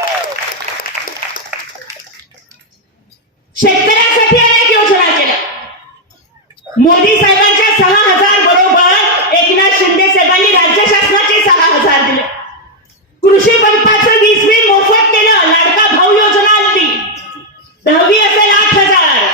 शेतकऱ्यांसाठी अनेक योजना केल्या. मोदी साहेबांच्या 6,000 बरोबर एकनाथ शिंदे साहेबांनी राज्य शासनाचे 6,000 दिले. कृषी पंपाचं 20 मोफत केलं. लाडका भाऊ योजना आली. 10वी असेल 8,000,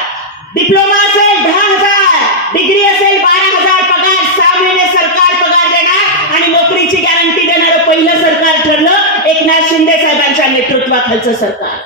डिप्लोमा असेल 10,000, डिग्री असेल 12,000 पगार. 6 महिने सरकार पगार देणार आणि नोकरीची गॅरंटी देणारं पहिलं सरकार ठरलं एकनाथ शिंदे साहेबांच्या नेतृत्वाखालचं सरकार.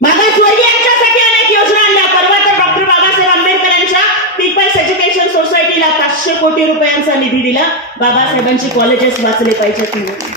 मागासवर्गीयांच्यासाठी अनेक योजना आणल्या. परवा तर डॉक्टर बाबासाहेब आंबेडकरांच्या पीपल्स एज्युकेशन सोसायटीला 500 कोटी रुपयांचा निधी दिला. बाबासाहेबांची कॉलेजेस वाचले पाहिजेत म्हणून.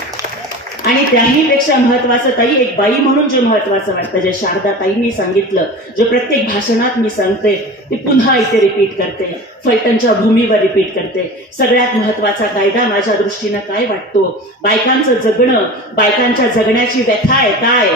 आणि त्याहीपेक्षा महत्वाचं ताई, एक बाई म्हणून जे महत्वाचं वाटतं, जे शारदा ताईंनी सांगितलं, जे प्रत्येक भाषणात मी सांगते, ते पुन्हा इथे रिपीट करते, फलटणच्या भूमीवर रिपीट करते. सगळ्यात महत्वाचा कायदा माझ्या दृष्टीनं काय वाटतो, बायकांचं जगणं, बायकांच्या जगण्याची व्यथा आहे काय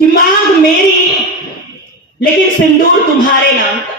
कि मांग मेरी लेकिन सिंदूर तुम्हारे नाम का,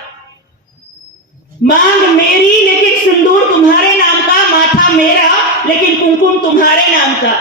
मांग मेरी लेकिन सिंदूर तुम्हारे नाम का, माथा मेरा लेकिन कुमकुम तुम्हारे नाम का,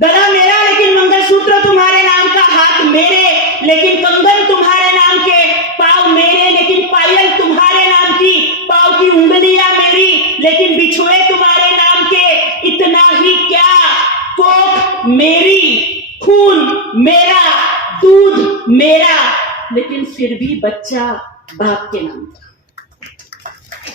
गला मेरा लेकिन मंगलसूत्र तुम्हारे नाम का, हाथ मेरे लेकिन कंगन तुम्हारे नाम के, पाँव मेरे लेकिन पायल तुम्हारे नाम की, पाँव की उंगलियां मेरी लेकिन बिछुए तुम्हारे नाम के, इतना ही क्या, कोख मेरी, खून मेरा, दूध मेरा, लेकिन फिर भी बच्चा बाप के नाम का.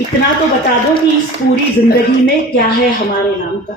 इतना तो बता दो कि इस पूरी जिंदगी में क्या है हमारे नाम का.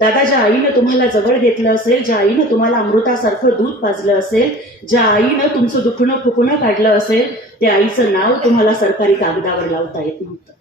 दादा, ज्या आईनं तुम्हाला जवळ घेतलं असेल, ज्या आईनं तुम्हाला अमृतासारखं दूध पाजलं असेल, ज्या आईनं तुमचं दुखणं फुकणं काढलं असेल, त्या आईचं नाव तुम्हाला सरकारी कागदावर लावता येत नव्हतं.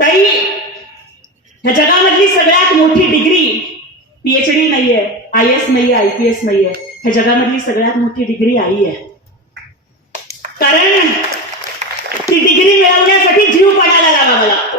ताई, ह्या जगामधली सगळ्यात मोठी डिग्री PhD नाहीये, IAS नाहीये, IPS नाहीये, ह्या जगामधली सगळ्यात मोठी डिग्री आई आहे. कारण ती डिग्री मिळवण्यासाठी जीव पणाला लावावा लागतो.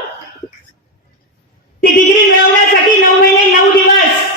ती डिग्री मिळवण्यासाठी 9 महिने 9 दिवस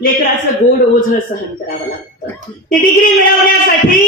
लेकराचं गोड ओझं सहन करावं लागतं. ती डिग्री मिळवण्यासाठी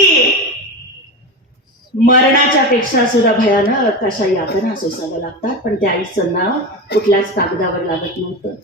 मरणाच्या पेक्षा सुद्धा भयानक अशा यातना सोसाव्या लागतात. पण त्या आईचं नाव कुठल्याच कागदावर लागत नव्हतं.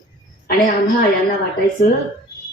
आणि आम्हा यांना वाटायचं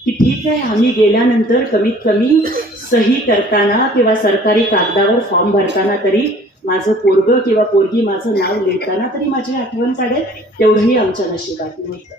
की ठीक आहे, आम्ही गेल्यानंतर कमीत कमी सही करताना किंवा सरकारी कागदावर फॉर्म भरताना तरी माझं पोरग किंवा पोरगी माझं नाव लिहिताना तरी माझी आठवण काढेल, तेवढंही आमच्या नशिबात नव्हतं.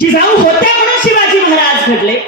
जिजाऊ होत्या म्हणून शिवाजी महाराज घडले.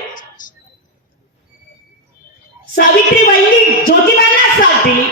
सावित्रीबाईंनी ज्योतिबांना साथ दिली.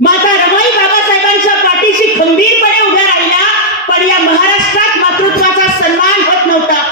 माता रमाई बाबासाहेबांच्या पाठीशी खंबीरपणे उभ्या राहिल्या. पण या महाराष्ट्रात मातृत्वाचा सन्मान होत नव्हता.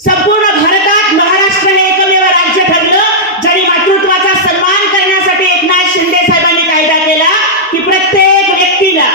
संपूर्ण भारतात महाराष्ट्र हे एकमेव राज्य ठरलं ज्याने मातृत्वाचा सन्मान करण्यासाठी एकनाथ शिंदे साहेबांनी कायदा केला की प्रत्येक व्यक्तीला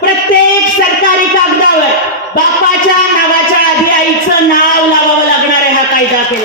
प्रत्येक सरकारी कागदावर बाप्पाच्या नावाच्या आधी आईचं नाव लावावं लागणार आहे, हा कायदा केला.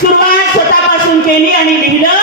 सुरुवात स्वतःपासून केली आणि लिहिलं,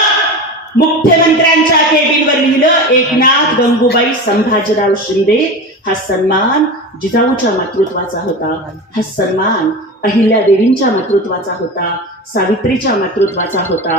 मुख्यमंत्र्यांच्या केबिनवर लिहिलं, एकनाथ गंगूबाई संभाजीराव शिंदे. हा सन्मान जिजाऊच्या मातृत्वाचा होता. हा सन्मान अहिल्यादेवींच्या मातृत्वाचा होता, सावित्रीच्या मातृत्वाचा होता,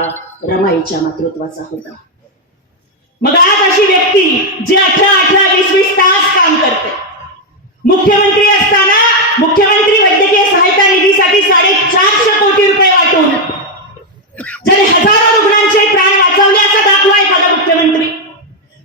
रमाईच्या मातृत्वाचा होता. मग आज अशी व्यक्ती जी 18-20 तास काम करते, मुख्यमंत्री असताना मुख्यमंत्री वैद्यकीय सहायता निधीसाठी 450 कोटी रुपये वाटून ज्याने हजारो रुग्णांचे प्राण वाचवले असा दाखवा एखादा मुख्यमंत्री.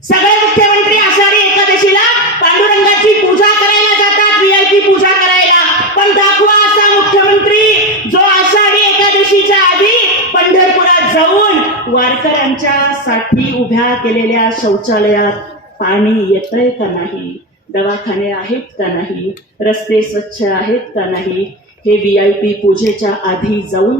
सगळे मुख्यमंत्री आषाढी एकादशीला पांडुरंगाची पूजा करायला जातात, VIP पूजा करायला, पण दाखवा असा मुख्यमंत्री जो आषाढी एकादशीच्या आधी पंढरपुरात जाऊन वारकऱ्यांच्या साठी उभ्या केलेल्या शौचालयात पाणी येतंय का नाही, दवाखाने आहेत का नाही, रस्ते स्वच्छ आहेत का नाही, हे VIP पूजेच्या आधी जाऊन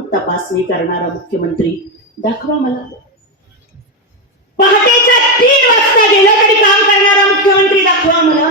तपासणी करणारा मुख्यमंत्री दाखवा मला. पहाटेच्या 3 वाजता गेलं तरी काम करणारा मुख्यमंत्री दाखवा मला.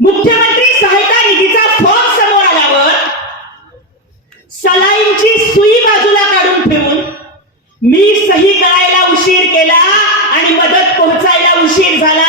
मुख्यमंत्री सहायता निधीचा फॉर्म समोर आल्यावर सलाईंची सुई बाजूला काढून ठेवून मी सही करायला उशीर केला आणि मदत पोहोचायला उशीर झाला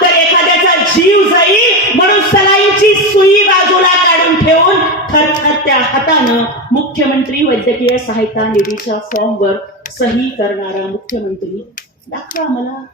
तर एखाद्याचा जीव जाईल म्हणून सलाईंची सुई बाजूला काढून ठेवून थरथरत्या हातानं मुख्यमंत्री वैद्यकीय सहायता निधीच्या फॉर्मवर सही करणारा मुख्यमंत्री दाखवा मला.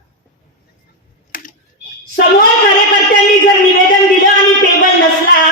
समोर कार्यकर्त्यांनी जर निवेदन दिलं आणि टेबल नसला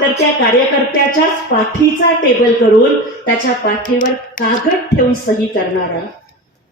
तर त्या कार्यकर्त्याच्याच पाठीचा टेबल करून त्याच्या पाठीवर कागद ठेवून सही करणारा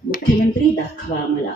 मुख्यमंत्री दाखवा मला.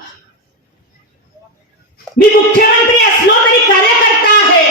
मी मुख्यमंत्री असलो तरी कार्यकर्ता आहे.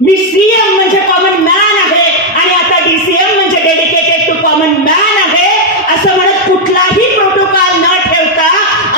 मी CM म्हणजे कॉमन मॅन आहे आणि आता DCM म्हणजे डेडिकेटेड टू कॉमन मॅन आहे असं म्हणत कुठलाही प्रोटोकॉल न ठेवता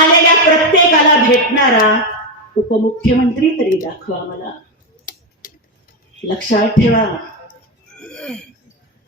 आलेल्या प्रत्येकाला भेटणारा उपमुख्यमंत्री तरी दाखवा मला. लक्षात ठेवा,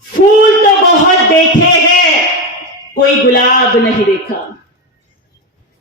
फूल तो बहुत देखे हैं, कोई गुलाब नहीं देखा.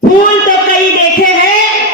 फूल तो कई देखे हैं,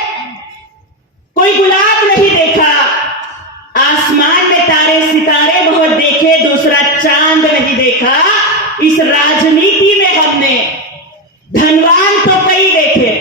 कोई गुलाब नहीं देखा. आसमान में तारे सितारे बहुत देखे, दूसरा चांद नहीं देखा. इस राजनीति में हमने धनवान तो कई देखे,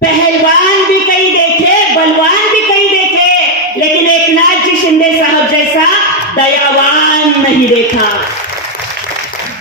पहलवान भी कई देखे, बलवान भी कई देखे, लेकिन एकनाथ जी शिंदे साहब जैसा दयावान नहीं देखा.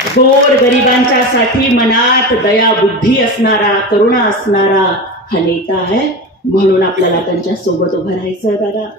गोर गरिबांच्या साठी मनात दया बुद्धी असणारा, करुणा असणारा हा नेता आहे. म्हणून आपल्याला त्यांच्या सोबत उभं राहायचं. दादा,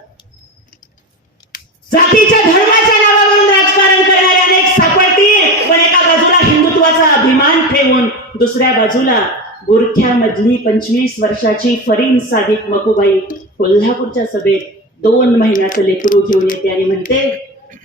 जातीच्या धर्माच्या नावावरून राजकारण करणारे अनेक सापडतील, पण एका बाजूला हिंदुत्वाचा अभिमान ठेवून दुसऱ्या बाजूला बुरख्यामधली 25 वर्षाची फरीन सादिक मकुबाई कोल्हापूरच्या सभेत 2 महिन्याचं लेकरू घेऊन येते आणि म्हणते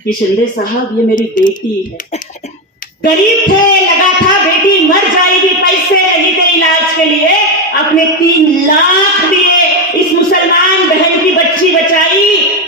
की शिंदे साहब ये मेरी बेटी है. गरीब थे, लगा था बेटी मर जाएगी, पैसे नहीं थे इलाज के लिए, अपने 3 लाख दिए, इस मुसलमान बहन की बच्ची बचाई.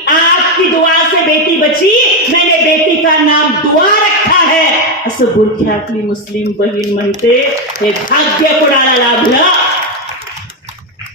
आपकी दुआ से बेटी बची, मैंने बेटी का नाम दुआ रखा है असं बुरख्यातली मुस्लिम बहीण म्हणते. हे भाग्य कोणाला लाभलं?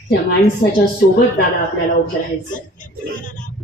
त्या माणसाच्या सोबत दादा आपल्याला उभं राहायचं.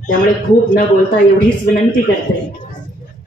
त्यामुळे खूप न बोलता एवढीच विनंती करते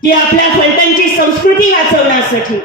की आपल्या फलटणची संस्कृती वाचवण्यासाठी,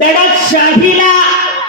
दडपशाहीला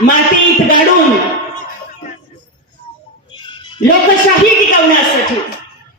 मातीत गाडून लोकशाही टिकवण्यासाठी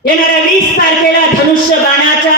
येणाऱ्या 20 तारखेला धनुष्य बाणाच्या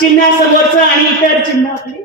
चिन्हासमोरचं आणि इतर चिन्ह आपले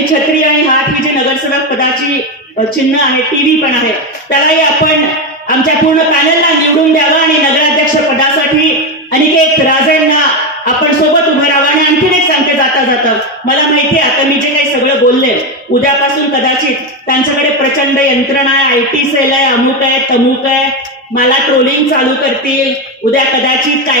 छत्री आणि हात ही जी नगरसेवक पदाची चिन्ह आहे, टीव्ही पण आहे, त्यालाही आपण आमच्या पूर्ण पॅनलला निवडून द्यावं आणि नगराध्यक्ष पदासाठी अनिकेत राजेंना आपण सोबत उभं राहावं. आणि आणखीन एक सांगते जाता जाता, मला माहिती आहे आता मी जे काही सगळं बोलले, उद्यापासून कदाचित त्यांच्याकडे प्रचंड यंत्रणा आहे, IT सेल आहे, अमुक आहे, तमुक आहे, मला ट्रोलिंग चालू करतील, उद्या कदाचित काय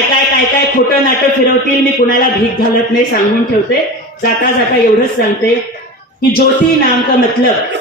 काय काय काय खोटं नाटक फिरवतील. मी कुणाला भीक घालत नाही, सांगून ठेवते. जाता जाता एवढंच सांगते की ज्योति नाम का मतलब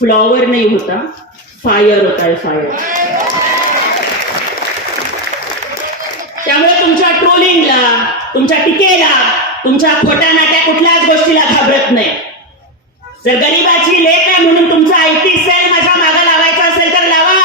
फ्लॉवर नहीं होता, फायर होता है, फायर. त्यामुळे तुमच्या ट्रोलिंगला, तुमच्या टीकेला, तुमच्या खोट्या नाट्या कुठल्याच गोष्टीला घाबरत नाही. जर गरीबाची लेख आहे म्हणून तुमचा IT सेल माझ्या मागे लावायचा असेल तर लावा,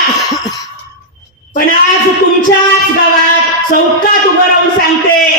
पण आज तुमच्याच गावात चौकात उभं राहून सांगते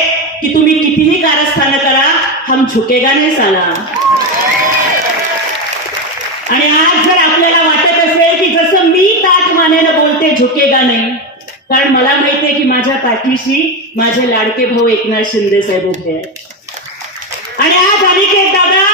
की तुम्ही कितीही कारस्थान करा, हम झुकेगा नाही साला. आणि आज जर आपल्याला वाटत असेल की जसं मी ताठ मानेनं बोलते झुकेगा नाही, कारण मला माहितीये की माझ्या पाठीशी माझे लाडके भाऊ एकनाथ शिंदे साहेब उभे आहेत. आणि आज अनिकेत दादा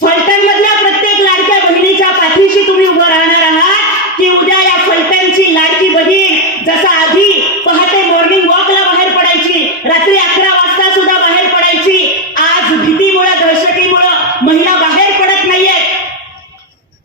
फलटण मधल्या प्रत्येक लाडक्या बहिणीच्या पाठीशी तुम्ही उभं राहणार आहात की उद्या या फलटणची लाडकी बहीण जसं आधी पहाटे मॉर्निंग वॉकला बाहेर पडायची, रात्री 11 वाजता सुद्धा बाहेर पडायची, आज भीतीमुळे दहशतीमुळे महिला बाहेर पडत नाहीयेत,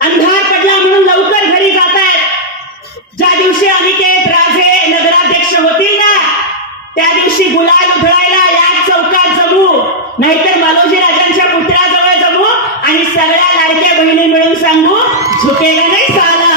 अंधार पडला म्हणून लवकर घरी जात आहेत. ज्या दिवशी अनिकेत राजे नगराध्यक्ष होतील ना, त्या दिवशी गुलाल उधळायला या चौकात जमू, नाहीतर मालोजी राजांच्या पुतळ्याजवळ जमू आणि सगळ्या लाडक्या बहिणी मिळून सांगू झुकेगा नाही साला.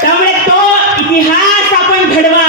त्यामुळे तो इतिहास आपण घडवा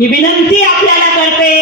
ही विनंती आपल्याला करते.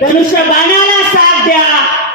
धनुष्यबाणाला साथ द्या,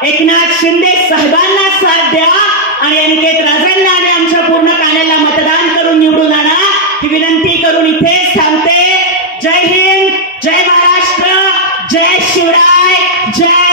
एकनाथ शिंदे साहेबांना साथ द्या आणि अनिकेत राजेंना आणि आमच्या पूर्ण पॅनलला मतदान करून निवडून आणा ही विनंती करून इथेच थांबते. जय हिंद, जय महाराष्ट्र, जय शिवराय, जय